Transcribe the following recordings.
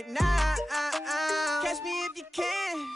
right now. Catch me if you can.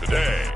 Today,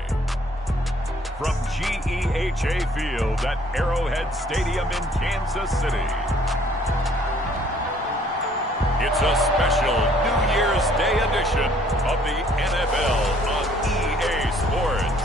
from GEHA Field at Arrowhead Stadium in Kansas City, it's a special New Year's Day edition of the NFL on EA Sports.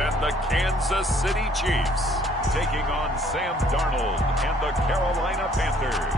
And the Kansas City Chiefs taking on Sam Darnold and the Carolina Panthers.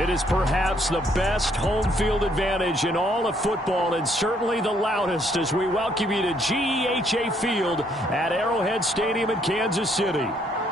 It is perhaps the best home field advantage in all of football, and certainly the loudest, as we welcome you to GEHA Field at Arrowhead Stadium in Kansas City.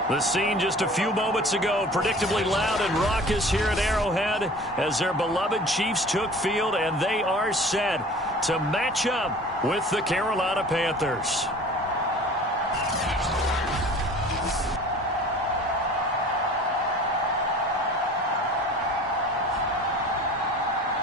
The scene just a few moments ago, predictably loud and raucous here at Arrowhead as their beloved Chiefs took field, and they are set to match up with the Carolina Panthers.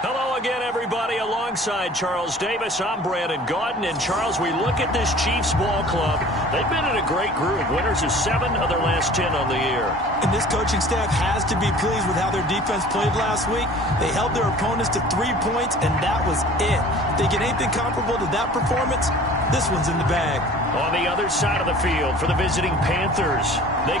Hello again, everybody. Alongside Charles Davis, I'm Brandon Gaudin. And Charles, we look at this Chiefs ball club. They've been in a great group. Winners of 7 of their last 10 on the year. And this coaching staff has to be pleased with how their defense played last week. They held their opponents to 3 points, and that was it. If they get anything comparable to that performance, this one's in the bag. On the other side of the field for the visiting Panthers, they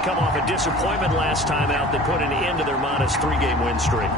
come off a disappointment last time out that put an end to their modest 3-game win streak.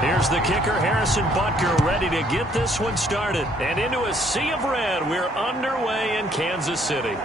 Here's the kicker, Harrison Butker, ready to get this one started. And into a sea of red, we're underway in Kansas City.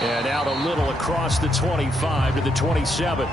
And out a little across the 25 to the 27.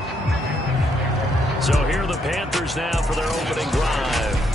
So here are the Panthers now for their opening drive.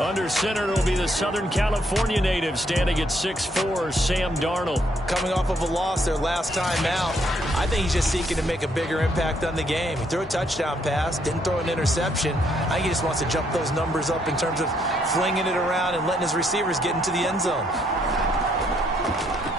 Under center, it'll be the Southern California native standing at 6'4", Sam Darnold. Coming off of a loss their last time out, I think he's just seeking to make a bigger impact on the game. He threw a touchdown pass, didn't throw an interception. I think he just wants to jump those numbers up in terms of flinging it around and letting his receivers get into the end zone.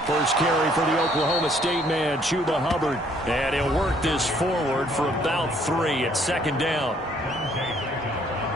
First carry for the Oklahoma State man, Chuba Hubbard. And he'll work this forward for about 3 at second down.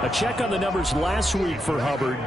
A check on the numbers last week for Hubbard.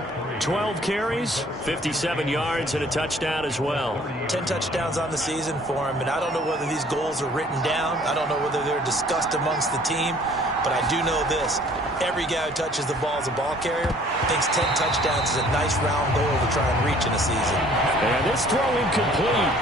12 carries, 57 yards, and a touchdown as well. 10 touchdowns on the season for him, and I don't know whether these goals are written down. I don't know whether they're discussed amongst the team, but I do know this. Every guy who touches the ball as a ball carrier thinks 10 touchdowns is a nice round goal to try and reach in a season. And this throw incomplete.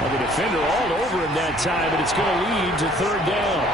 Well, the defender all over him that time, and it's going to lead to third down.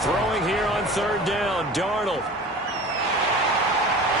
Throwing here on third down, Darnold.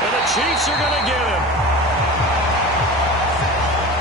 And the Chiefs are going to get him.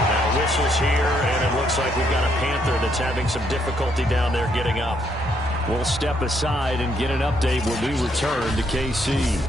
Now whistles here, and it looks like we've got a Panther that's having some difficulty down there getting up. We'll step aside and get an update when we return to KC.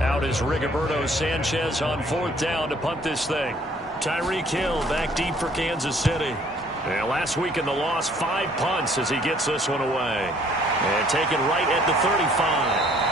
Out is Rigoberto Sanchez on fourth down to punt this thing. Tyreek Hill back deep for Kansas City. And last week in the loss, 5 punts as he gets this one away. And taken right at the 35.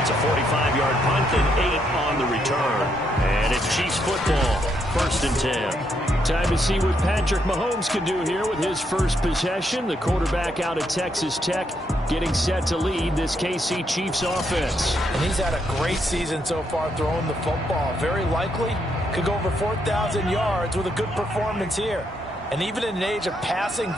It's a 45-yard punt and 8 on the return. And it's Chiefs football, 1st and 10. Time to see what Patrick Mahomes can do here with his first possession. The quarterback out of Texas Tech getting set to lead this KC Chiefs offense. And he's had a great season so far throwing the football. Very likely could go over 4,000 yards with a good performance here. And even in an age of passing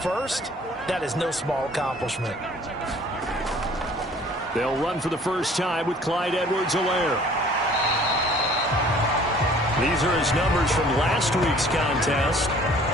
first, that is no small accomplishment. They'll run for the first time with Clyde Edwards-Helaire. These are his numbers from last week's contest.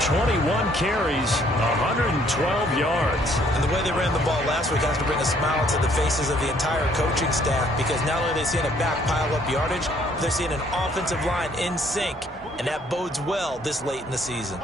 21 carries, 112 yards. And the way they ran the ball last week has to bring a smile to the faces of the entire coaching staff, because not only are they seeing a back pile up yardage, they're seeing an offensive line in sync, and that bodes well this late in the season.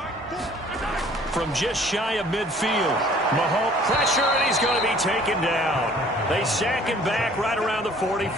From just shy of midfield, Mahomes pressure, and he's going to be taken down. They sack him back right around the 44.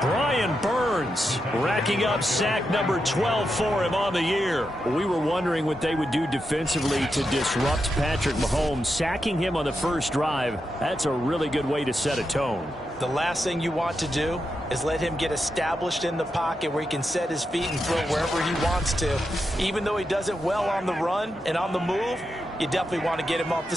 Brian Burns racking up sack number 12 for him on the year. We were wondering what they would do defensively to disrupt Patrick Mahomes. Sacking him on the first drive, that's a really good way to set a tone. The last thing you want to do is let him get established in the pocket where he can set his feet and throw wherever he wants to. Even though he does it well on the run and on the move, you definitely want to get him off the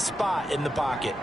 spot in the pocket.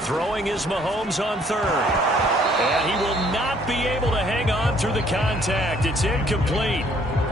Throwing is Mahomes on third. And he will not be able to hang on through the contact. It's incomplete.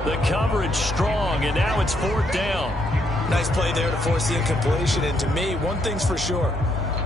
The coverage strong, and now it's fourth down. Nice play there to force the incompletion. And to me, one thing's for sure.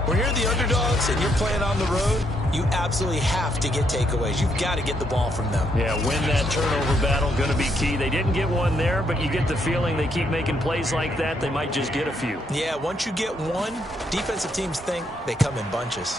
When you're the underdogs and you're playing on the road, you absolutely have to get takeaways. You've got to get the ball from them. Yeah, win that turnover battle, going to be key. They didn't get one there, but you get the feeling they keep making plays like that, they might just get a few. Yeah, once you get one, defensive teams think they come in bunches.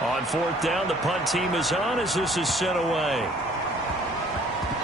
On fourth down, the punt team is on as this is sent away.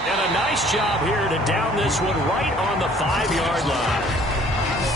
And a nice job here to down this one right on the 5-yard line.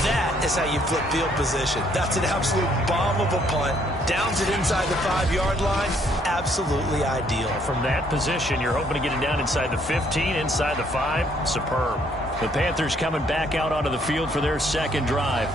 That is how you flip field position. That's an absolute bomb of a punt. Downs it inside the 5-yard line. Absolutely ideal. From that position, you're hoping to get it down inside the 15, inside the 5. Superb. The Panthers coming back out onto the field for their second drive.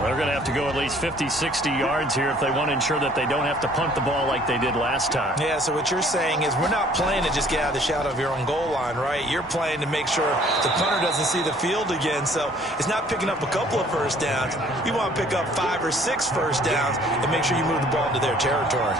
They're going to have to go at least 50, 60 yards here if they want to ensure that they don't have to punt the ball like they did last time. Yeah, so what you're saying is we're not playing to just get out of the shadow of your own goal line, right? You're playing to make sure the punter doesn't see the field again. So it's not picking up a couple of first downs. You want to pick up 5 or 6 first downs and make sure you move the ball into their territory.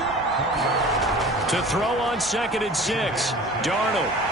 To throw on 2nd and 6, Darnold.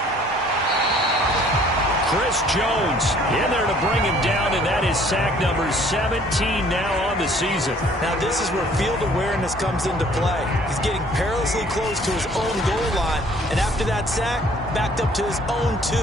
Chris Jones in there to bring him down, and that is sack number 17 now on the season. Now this is where field awareness comes into play. He's getting perilously close to his own goal line, and after that sack, backed up to his own 2.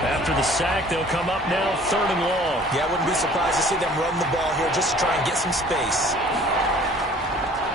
After the sack, they'll come up now 3rd and long. Yeah, I wouldn't be surprised to see them run the ball here just to try and get some space.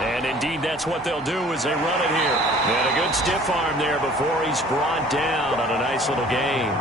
And indeed, that's what they'll do as they run it here. And a good stiff arm there before he's brought down on a nice little gain.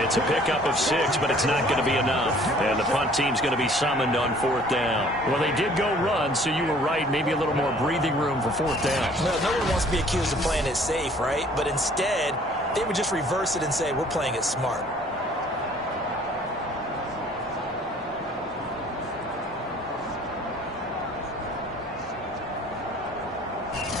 It's a pickup of 6, but it's not going to be enough. And the punt team's going to be summoned on 4th down. Well, they did go run, so you were right. Maybe a little more breathing room for 4th down. Well, no one wants to be accused of playing it safe, right? But instead, they would just reverse it and say, we're playing it smart.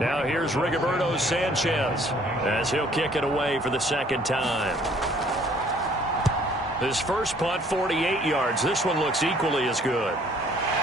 Now here's Rigoberto Sanchez as he'll kick it away for the second time. His first punt, 48 yards. This one looks equally as good.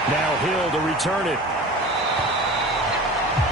Now Hill to return it.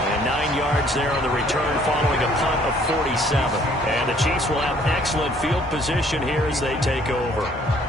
And 9 yards there on the return following a punt of 47. And the Chiefs will have excellent field position here as they take over.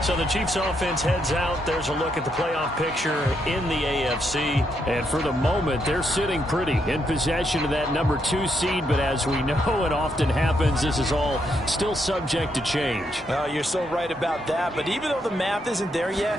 So the Chiefs offense heads out. There's a look at the playoff picture in the AFC. And for the moment, they're sitting pretty in possession of that number 2 seed. But as we know, it often happens, this is all still subject to change. You're so right about that. But even though the math isn't there yet,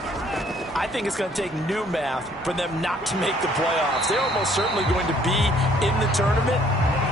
I think it's going to take new math for them not to make the playoffs. They're almost certainly going to be in the tournament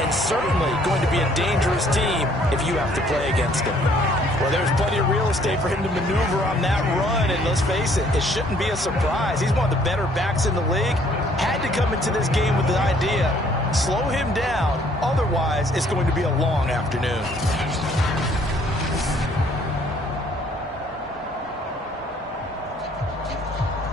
and certainly going to be a dangerous team if you have to play against them. Well, there's plenty of real estate for him to maneuver on that run, and let's face it, it shouldn't be a surprise. He's one of the better backs in the league. Had to come into this game with the idea, slow him down, otherwise it's going to be a long afternoon.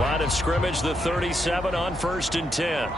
Line of scrimmage, the 37 on 1st and 10.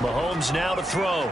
Mahomes now to throw.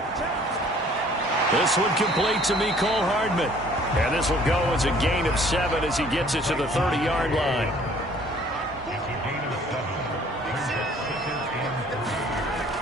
This one complete to Mecole Hardman. And this will go as a gain of 7 as he gets it to the 30-yard line.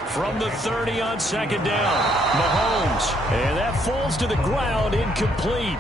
From the 30 on 2nd down, Mahomes. And that falls to the ground, incomplete.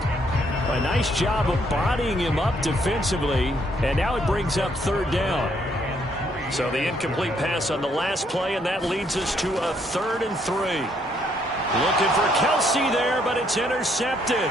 A nice job of bodying him up defensively. And now it brings up 3rd down. So the incomplete pass on the last play, and that leads us to a 3rd and 3. Looking for Kelsey there, but it's intercepted.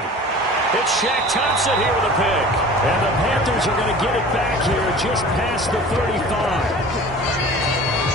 It's Shaq Thompson here with a pick. And the Panthers are going to get it back here just past the 35.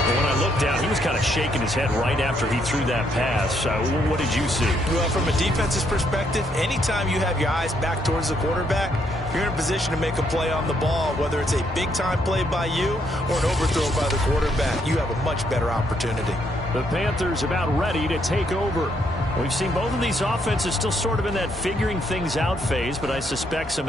And when I looked down, he was kind of shaking his head right after he threw that pass. What did you see? Well, from a defense's perspective, anytime you have your eyes back towards the quarterback, you're in a position to make a play on the ball, whether it's a big-time play by you or an overthrow by the quarterback. You have a much better opportunity. The Panthers about ready to take over. We've seen both of these offenses still sort of in that figuring things out phase, but I suspect some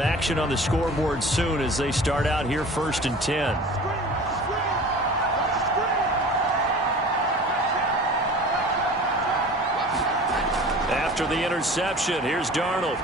action on the scoreboard soon as they start out here 1st and 10. After the interception, here's Darnold.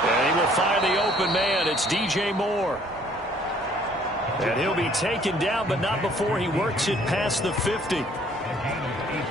And he will find the open man. It's DJ Moore. And he'll be taken down, but not before he works it past the 50.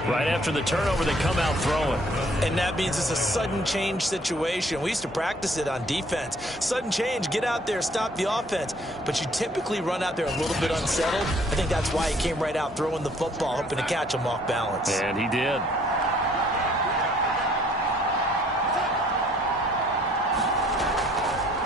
Right after the turnover, they come out throwing. And that means it's a sudden change situation. We used to practice it on defense. Sudden change, get out there, stop the offense. But you typically run out there a little bit unsettled. I think that's why he came right out throwing the football, hoping to catch him off balance. And he did.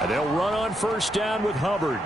And they'll run on 1st down with Hubbard.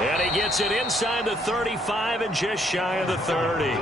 And he gets it inside the 35 and just shy of the 30.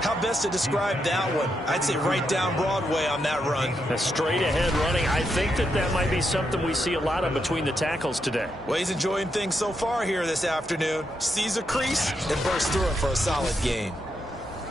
How best to describe that one? I'd say right down Broadway on that run. A straight ahead running. I think that might be something we see a lot of between the tackles today. Well, he's enjoying things so far here this afternoon. Sees a crease and bursts through it for a solid gain.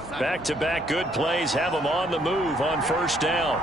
Back-to-back good plays have him on the move on 1st down.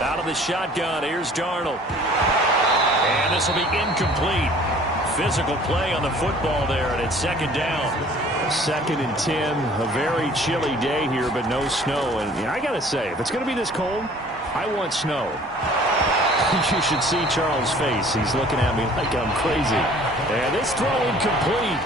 Out of the shotgun, here's Darnold. And this will be incomplete. Physical play on the football there, and it's 2nd down. 2nd and 10, a very chilly day here, but no snow. And I got to say, if it's going to be this cold, I want snow. You should see Charles' face. He's looking at me like I'm crazy. And this throw incomplete.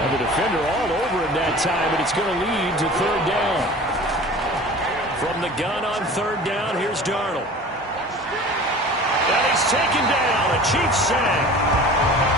And the defender all over him that time, but it's going to lead to 3rd down. From the gun on 3rd down, here's Darnold. And he's taken down. A Chiefs sack.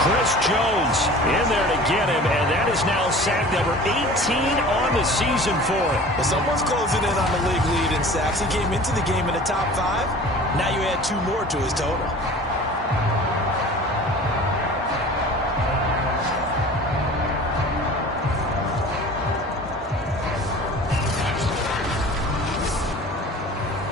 Chris Jones in there to get him, and that is now sack number 18 on the season for him. Well, someone's closing in on the league lead in sacks. He came into the game in the top 5. Now you add 2 more to his total.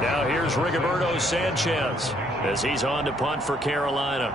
Now here's Rigoberto Sanchez as he's on to punt for Carolina.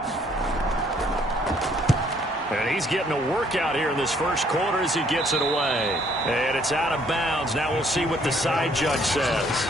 And he's getting a workout here in this first quarter as he gets it away. And it's out of bounds. Now we'll see what the side judge says.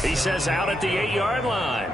He says out at the 8-yard line.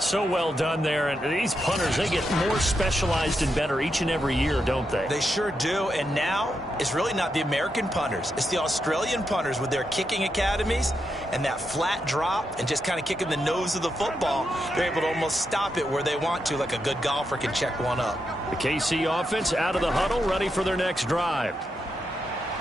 So well done there. And these punters, they get more specialized and better each and every year, don't they? They sure do. And now it's really not the American punters. It's the Australian punters with their kicking academies and that flat drop and just kind of kicking the nose of the football. They're able to almost stop it where they want to, like a good golfer can check one up. The KC offense out of the huddle, ready for their next drive.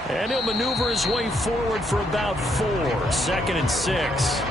And he'll maneuver his way forward for about 4. 2nd and 6.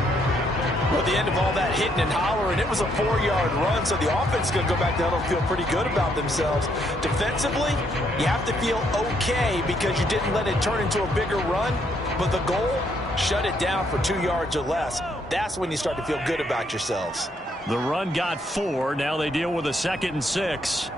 Well, at the end of all that hitting and hollering, it was a 4-yard run, so the offense is going to go back down and feel pretty good about themselves. Defensively, you have to feel okay because you didn't let it turn into a bigger run, but the goal, shut it down for 2 yards or less. That's when you start to feel good about yourselves. The run got 4. Now they deal with a 2nd and 6.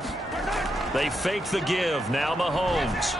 They fake the give. Now Mahomes.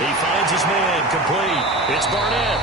He finds his man, complete. It's Barnett.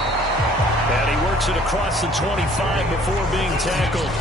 And he works it across the 25 before being tackled.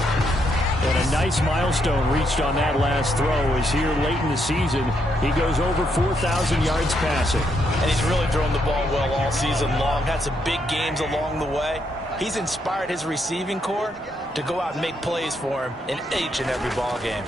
And a nice milestone reached on that last throw as here late in the season, he goes over 4,000 yards passing. And he's really thrown the ball well all season long. Had some big games along the way. He's inspired his receiving corps to go out and make plays for him in each and every ball game.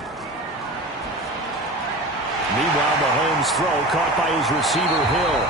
Meanwhile, Mahomes' throw caught by his receiver, Hill.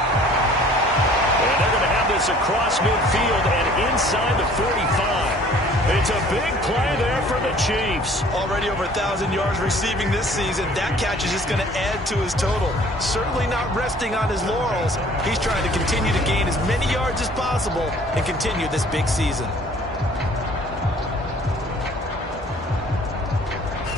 And they're going to have this across midfield and inside the 45. It's a big play there for the Chiefs. Already over 1,000 yards receiving this season. That catch is just going to add to his total. Certainly not resting on his laurels. He's trying to continue to gain as many yards as possible and continue this big season.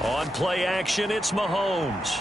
On play action, it's Mahomes.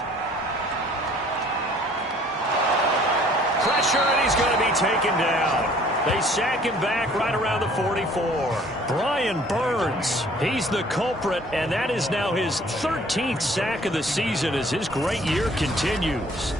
Pressure, and he's going to be taken down. They sack him back right around the 44. Brian Burns, he's the culprit, and that is now his 13th sack of the season as his great year continues.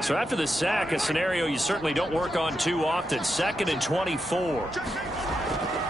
So after the sack, a scenario you certainly don't work on too often. 2nd and 24.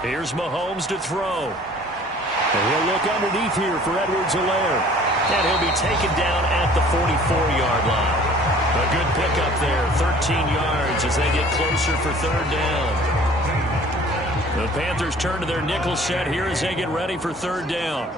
Here's Mahomes to throw. And he'll look underneath here for Edwards-Helaire. And he'll be taken down at the 44-yard line. A good pickup there, 13 yards as they get closer for 3rd down. The Panthers turn to their nickel set here as they get ready for 3rd down.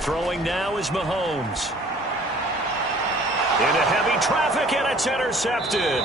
Throwing now is Mahomes. Into heavy traffic, and it's intercepted.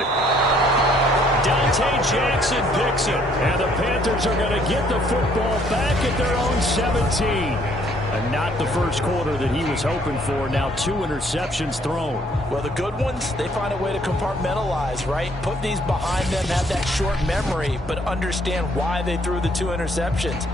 Dante Jackson picks it, and the Panthers are going to get the football back at their own 17. And not the first quarter that he was hoping for. Now 2 interceptions thrown. Well, the good ones, they find a way to compartmentalize, right? Put these behind them, have that short memory, but understand why they threw the 2 interceptions.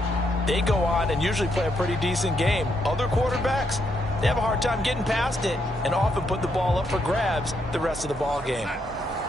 They go on and usually play a pretty decent game. Other quarterbacks, they have a hard time getting past it and often put the ball up for grabs the rest of the ball game.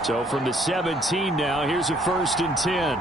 So from the 17 now, here's a 1st and 10.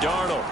Darnold.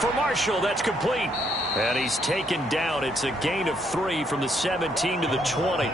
For Marshall, that's complete. And he's taken down. It's a gain of 3 from the 17 to the 20.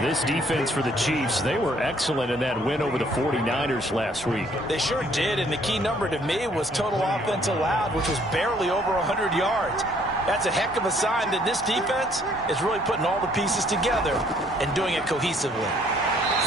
This defense for the Chiefs, they were excellent in that win over the 49ers last week. They sure did, and the key number to me was total offense allowed, which was barely over 100 yards. That's a heck of a sign that this defense is really putting all the pieces together and doing it cohesively.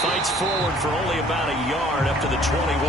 Fights forward for only about a yard up to the 21.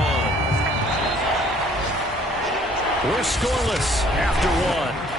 We're scoreless after 1.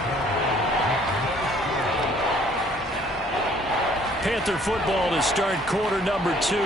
Panther football to start quarter number 2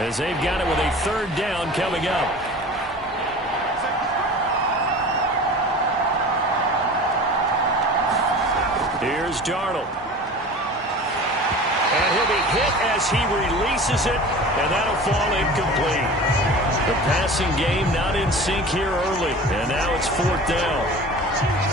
as they've got it with a 3rd down coming up. Here's Darnold. And he'll be hit as he releases it, and that'll fall incomplete. The passing game not in sync here early, and now it's 4th down.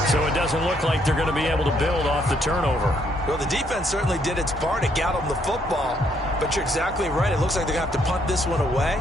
So it doesn't look like they're going to be able to build off the turnover. Well, the defense certainly did its part to get them the football, but you're exactly right. It looks like they're going to have to punt this one away.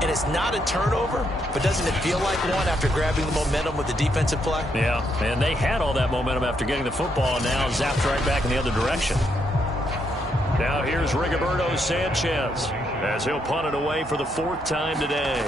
and it's not a turnover, but doesn't it feel like one after grabbing the momentum with the defensive play? Yeah, and they had all that momentum after getting the football, and now zapped right back in the other direction. Now here's Rigoberto Sanchez as he'll punt it away for the 4th time today.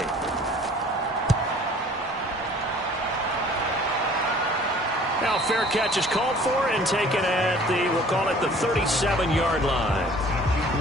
Now fair catch is called for and taken at the, we'll call it the 37-yard line.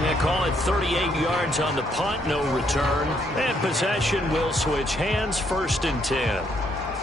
Yeah, call it 38 yards on the punt, no return. And possession will switch hands, 1st and 10.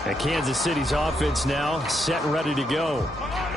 And Kansas City's offense now set and ready to go.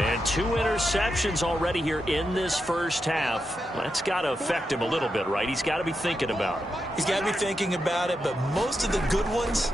And 2 interceptions already here in this first half. That's got to affect him a little bit, right? He's got to be thinking about it. He's got to be thinking about it, but most of the good ones,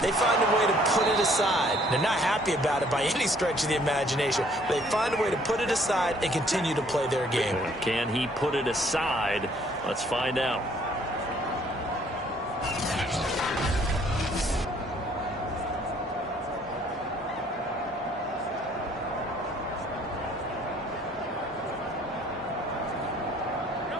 they find a way to put it aside. They're not happy about it by any stretch of the imagination. They find a way to put it aside and continue to play their game. Can he put it aside? Let's find out.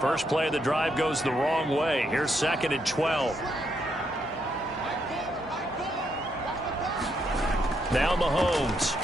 First play of the drive goes the wrong way. Here's 2nd and 12. Now Mahomes.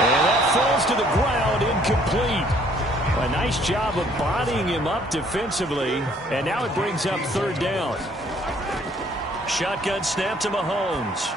And that falls to the ground, incomplete. A nice job of bodying him up defensively. And now it brings up 3rd down. Shotgun snap to Mahomes.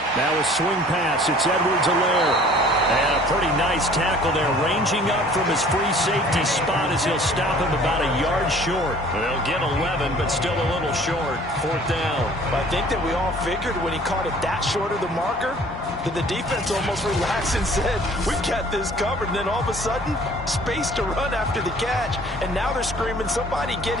Now a swing pass. It's Edwards-Helaire. And a pretty nice tackle there, ranging up from his free safety spot as he'll stop him about a yard short. They'll get 11, but still a little short. 4th down. I think that we all figured when he caught it that short of the marker that the defense almost relaxed and said, we've got this covered. And then all of a sudden, space to run after the catch. And now they're screaming, somebody get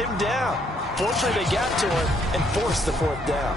him down. Fortunately, they got to him and forced the 4th down.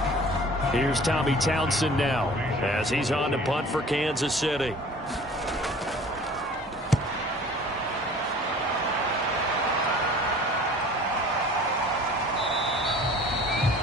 Here's Tommy Townsend now as he's on to punt for Kansas City.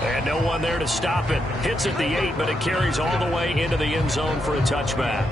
And no one there to stop it. Hits at the 8, but it carries all the way into the end zone for a touchback.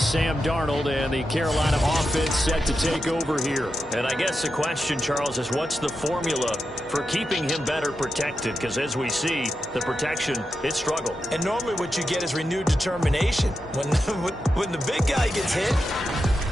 Sam Darnold and the Carolina offense set to take over here. And I guess the question, Charles, is what's the formula for keeping him better protected? Because as we see, the protection, it struggled. And normally what you get is renewed determination. When the big guy gets hit,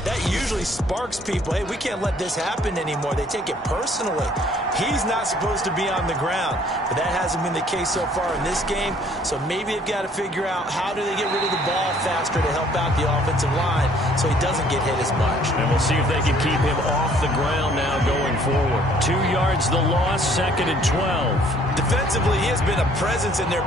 that usually sparks people. Hey, we can't let this happen anymore. They take it personally. He's not supposed to be on the ground, but that hasn't been the case so far in this game. So maybe they've got to figure out how do they get rid of the ball faster to help out the offensive line so he doesn't get hit as much. And we'll see if they can keep him off the ground now going forward. 2 yards the loss, 2nd and 12. Defensively, he has been a presence in their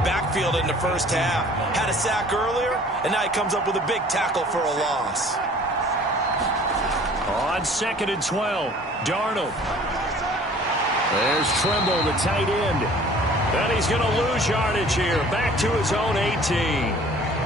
backfield in the first half. Had a sack earlier, and now he comes up with a big tackle for a loss. On 2nd and 12, Darnold. There's Trimble, the tight end. And he's going to lose yardage here. Back to his own 18.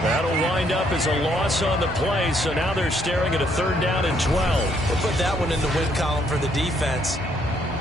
That'll wind up as a loss on the play, so now they're staring at a 3rd down and 12. We'll put that one in the win column for the defense.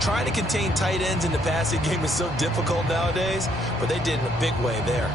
Trying to contain tight ends in the passing game is so difficult nowadays, but they did in a big way there.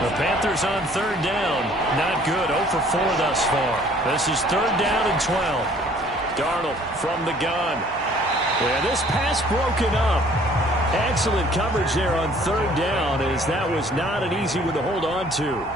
The Panthers on 3rd down. Not good. 0 for 4 thus far. This is 3rd down and 12. Darnold from the gun. And this pass broken up. Excellent coverage there on 3rd down, as that was not an easy one to hold on to.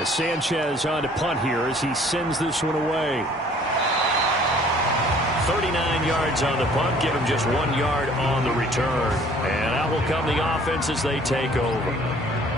As Sanchez on to punt here as he sends this one away. 39 yards on the punt, give him just 1 yard on the return. And out will come the offense as they take over.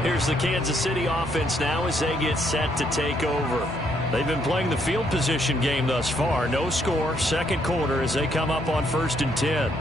Here's the Kansas City offense now as they get set to take over. They've been playing the field position game thus far. No score, 2nd quarter as they come up on 1st and 10.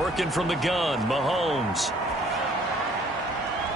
Working from the gun, Mahomes.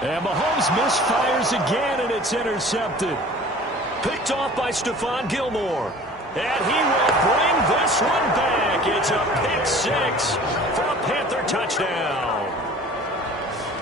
And Mahomes misfires again, and it's intercepted. Picked off by Stephon Gilmore. And he will bring this one back. It's a pick 6 for a Panther touchdown.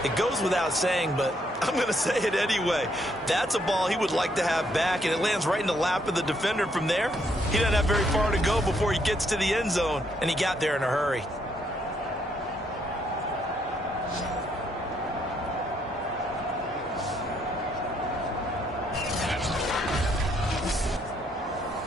It goes without saying, but I'm going to say it anyway. That's a ball he would like to have back, and it lands right in the lap of the defender from there. He doesn't have very far to go before he gets to the end zone, and he got there in a hurry.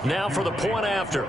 Now for the point after.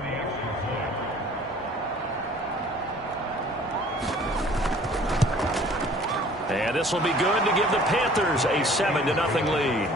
And this will be good to give the Panthers a 7-0 lead.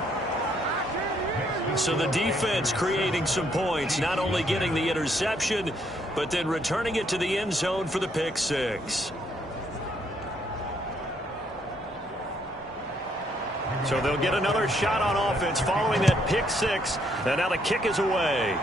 So the defense creating some points, not only getting the interception, but then returning it to the end zone for the pick six. So they'll get another shot on offense following that pick six. And now the kick is away.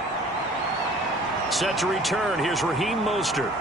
Set to return. Here's Raheem Mostert.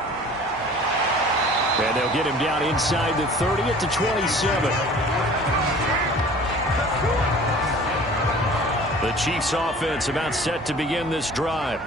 And they'll get him down inside the 30 at the 27. The Chiefs offense about set to begin this drive.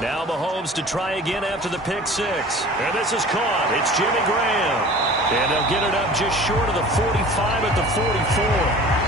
Now Mahomes to try again after the pick six. And this is caught. It's Jimmy Graham. And they'll get it up just short of the 45 at the 44.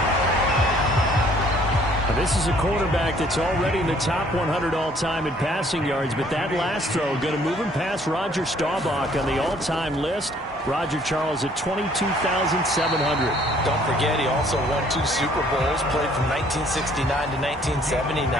This is a quarterback that's already in the top 100 all-time in passing yards, but that last throw going to move him past Roger Staubach on the all-time list. Roger Charles at 22,700. Don't forget, he also won 2 Super Bowls, played from 1969 to 1979.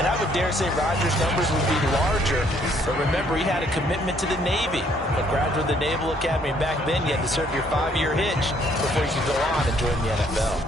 And I would dare say Roger's numbers would be larger. But remember, he had a commitment to the Navy. A graduate of the Naval Academy. Back then, you had to serve your 5-year hitch before you could go on and join the NFL.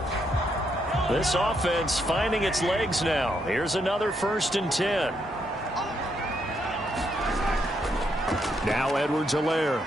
This offense finding its legs now. Here's another 1st and 10. Now Edwards-Helaire.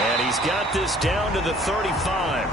And he's got this down to the 35.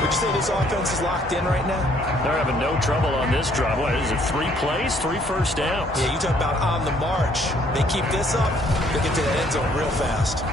Would you say this offense is locked in right now? They're having no trouble on this drive. What is it, 3 plays, 3 first downs? Yeah, you talk about on the march. They keep this up, they get to the end zone real fast.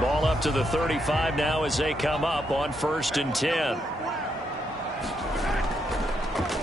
Ball up to the 35 now as they come up on 1st and 10.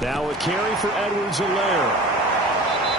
Now a carry for Edwards-Helaire.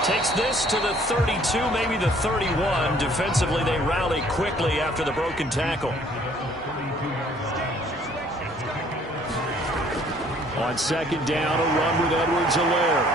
Takes this to the 32, maybe the 31. Defensively, they rally quickly after the broken tackle. On 2nd down, a run with Edwards-Helaire.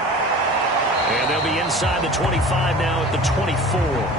And they'll be inside the 25 now at the 24.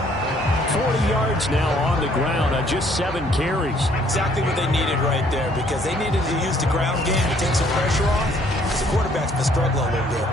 40 yards now on the ground on just 7 carries. Exactly what they needed right there, because they needed to use the ground game to take some pressure off. The quarterback's been struggling a little bit.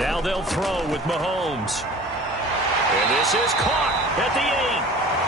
Now they'll throw with Mahomes. And this is caught at the 8.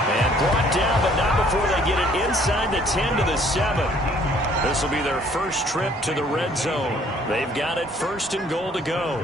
And brought down, but not before they get it inside the 10 to the 7. This will be their first trip to the red zone. They've got it 1st and goal to go.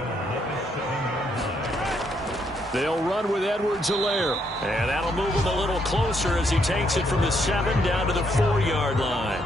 They'll run with Edwards-Helaire. And that'll move him a little closer as he takes it from the 7 down to the 4-yard line.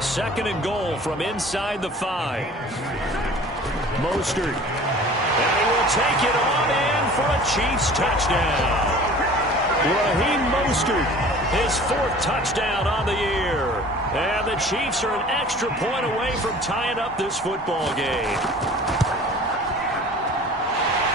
2nd and goal from inside the 5. Mostert. And he will take it on in for a Chiefs touchdown. Raheem Mostert, his 4th touchdown on the year. And the Chiefs are an extra point away from tying up this football game.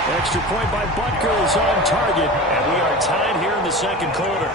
Extra point by Butker is on target, and we are tied here in the 2nd quarter.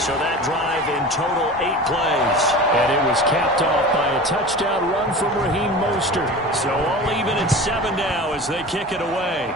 So that drive in total 8 plays. And it was capped off by a touchdown run from Raheem Mostert. So all even at 7 now as they kick it away.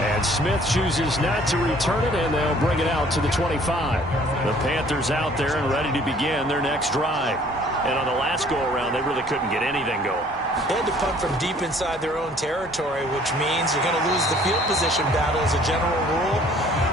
And Smith chooses not to return it, and they'll bring it out to the 25. The Panthers out there and ready to begin their next drive. And on the last go-around, they really couldn't get anything going. They had to punt from deep inside their own territory, which means you're going to lose the field position battle as a general rule.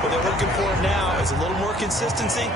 What they're looking for now is a little more consistency.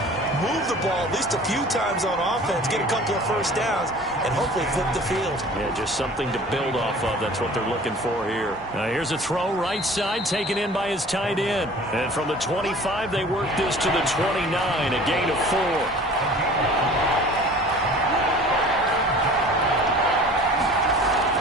Move the ball at least a few times on offense, get a couple of first downs, and hopefully flip the field. Yeah, just something to build off of. That's what they're looking for here. Now here's a throw right side, taken in by his tight end. And from the 25, they work this to the 29, a gain of 4.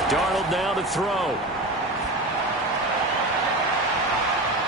Darnold now to throw.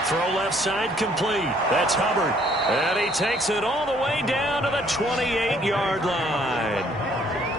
Throw left side complete. That's Hubbard. And he takes it all the way down to the 28-yard line.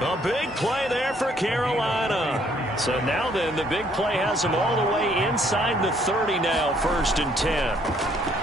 A big play there for Carolina. So now then, the big play has him all the way inside the 30 now, 1st and 10.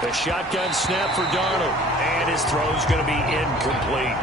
The shotgun snap for Darnold. And his throw's going to be incomplete.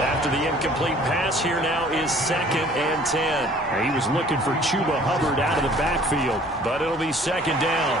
After the incomplete pass, here now is 2nd and 10. He was looking for Chuba Hubbard out of the backfield, but it'll be 2nd down.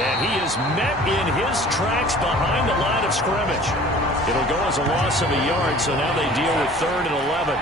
And he is met in his tracks behind the line of scrimmage. It'll go as a loss of a yard, so now they deal with 3rd and 11.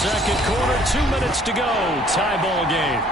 Second quarter, 2 minutes to go. Tie ball game.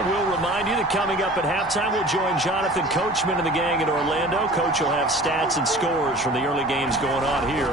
We'll remind you that coming up at halftime, we'll join Jonathan Coachman and the gang in Orlando. Coach will have stats and scores from the early games going on here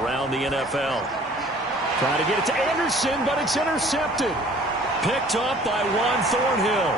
around the NFL. Trying to get it to Anderson, but it's intercepted. Picked up by Juan Thornhill.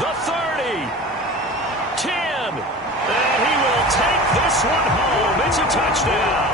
The 30. 10. And he will take this one home. It's a touchdown.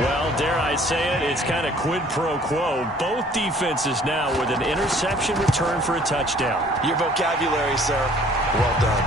Well, dare I say it, it's kind of quid pro quo. Both defenses now with an interception return for a touchdown. Your vocabulary, sir. Well done.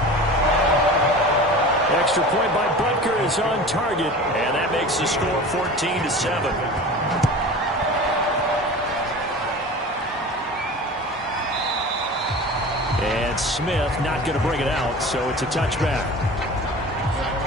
Extra point by Butker is on target, and that makes the score 14-7. And Smith not going to bring it out, so it's a touchback.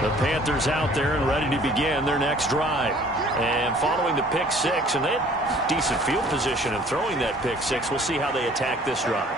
The Panthers out there and ready to begin their next drive. And following the pick six, and they had decent field position in throwing that pick six. We'll see how they attack this drive.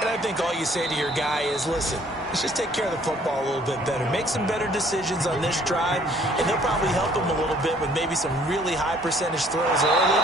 And I think all you say to your guy is, listen, let's just take care of the football a little bit better. Make some better decisions on this drive, and they'll probably help him a little bit with maybe some really high percentage throws early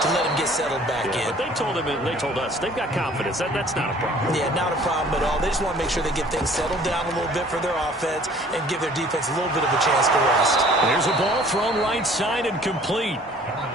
to let him get settled back in. But they told him, and they told us, they've got confidence. That's not a problem. Yeah, not a problem at all. They just want to make sure they get things settled down a little bit for their offense and give their defense a little bit of a chance to rest. There's a ball thrown right side and complete.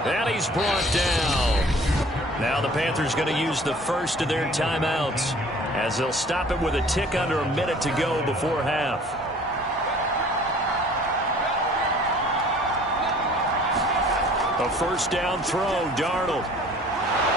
And he's brought down. Now the Panthers going to use the first of their timeouts as they'll stop it with a tick under a minute to go before half. A first down throw, Darnold.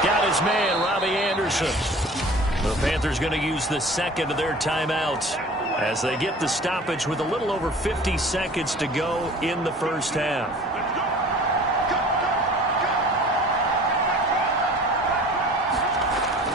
Got his man, Robbie Anderson. The Panthers going to use the second of their timeouts as they get the stoppage with a little over 50 seconds to go in the first half.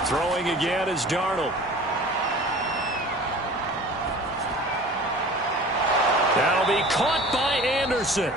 Throwing again is Darnold. That'll be caught by Anderson.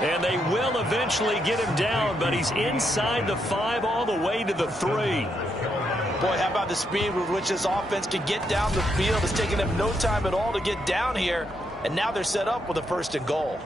And they will eventually get him down, but he's inside the 5 all the way to the 3. Boy, how about the speed with which this offense can get down the field? It's taken them no time at all to get down here, and now they're set up with a 1st and goal.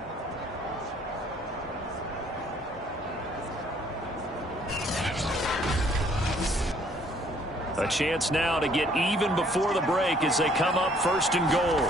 A chance now to get even before the break as they come up 1st and goal.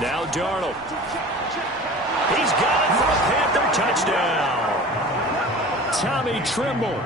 Now Darnold. He's got it for a Panther touchdown. Tommy Tremble,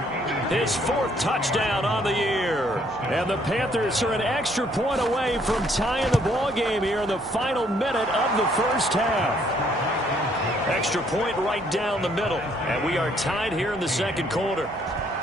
his 4th touchdown on the year. And the Panthers are an extra point away from tying the ball game here in the final minute of the first half. Extra point right down the middle. And we are tied here in the second quarter.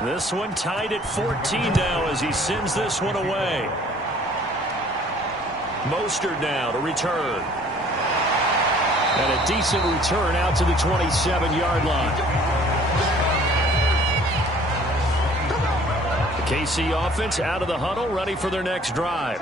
This one tied at 14 now as he sends this one away. Mostert now to return. And a decent return out to the 27-yard line. The KC offense out of the huddle, ready for their next drive.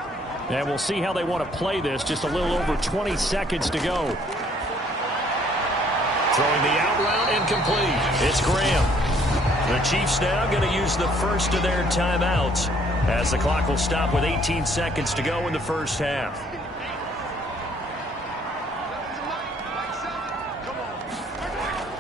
And we'll see how they want to play this. Just a little over 20 seconds to go. Throwing the out route incomplete. It's Graham. The Chiefs now going to use the first of their timeouts as the clock will stop with 18 seconds to go in the first half.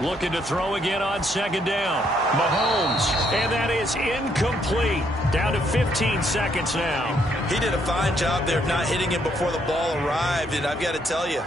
Looking to throw again on 2nd down. Mahomes, and that is incomplete. Down to 15 seconds now. He did a fine job there of not hitting him before the ball arrived, and I've got to tell you,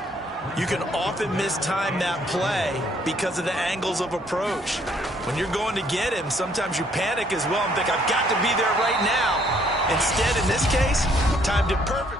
you can often mistime that play because of the angles of approach. When you're going to get him, sometimes you panic as well and think, I've got to be there right now. Instead, in this case, timed it perfect.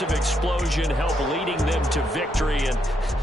offensive explosion help leading them to victory. And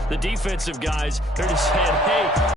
the defensive guys, they're just saying, hey,